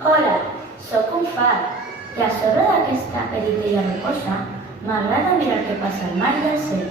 Hola, sóc un far i a sobre d'aquesta eritella rocosa m'agrada mirar què passa al mar i al cel.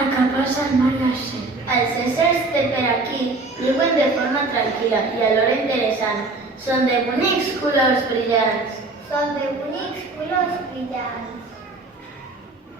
El que passa al mar i al cel. Els éssers de per aquí viuen de forma tranquil·la i alhora interessant. Són de bonics colors brillants.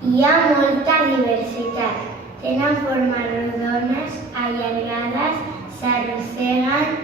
Hi ha molta diversitat. Tenen formes rodones, allargades, s'arrosseguen,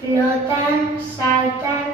floten, salten,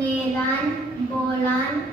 neden, volen.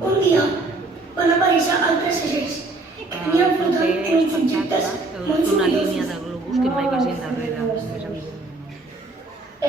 Un dia van aparèixer altres éssers que venien portant uns objectes molt Una línia superiors. de globus que mai vagin darrere.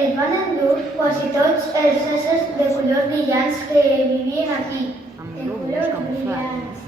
Es van endur quasi tots els éssers de colors brillants que vivien aquí. Amb globus camuflats.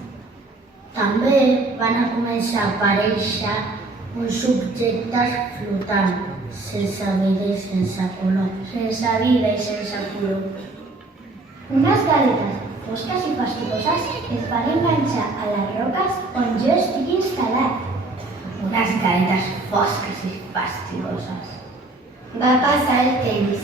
També van començar a aparèixer uns objectes flotant, sense vida i sense color. Sense vida i sense color. Unes galetes fosques i fastuoses es van enganxar a les roques on jo estic instal·lat. Unes galetes fosques i fastidioses. Va passar el temps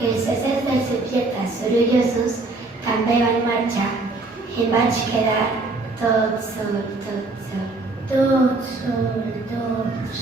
i els éssers dels objectes sorollosos també van marxar i em vaig quedar tot sol. Tot sol.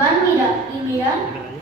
Van mirar i mirar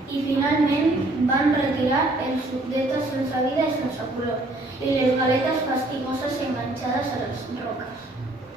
i finalment van retirar els objectes sense vida i sense color i les galetes fastigoses enganxades a les roques.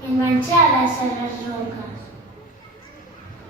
Enganxades a les roques.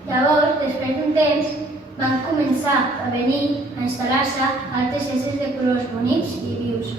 Llavors, després d'un temps, van començar a venir a instal·lar-se altres éssers de colors bonics i vius.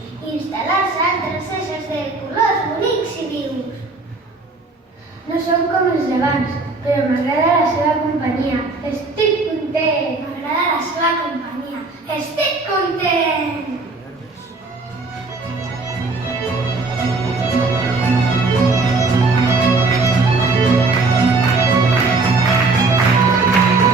No som com els d'abans, però m'agrada la seva companyia. Els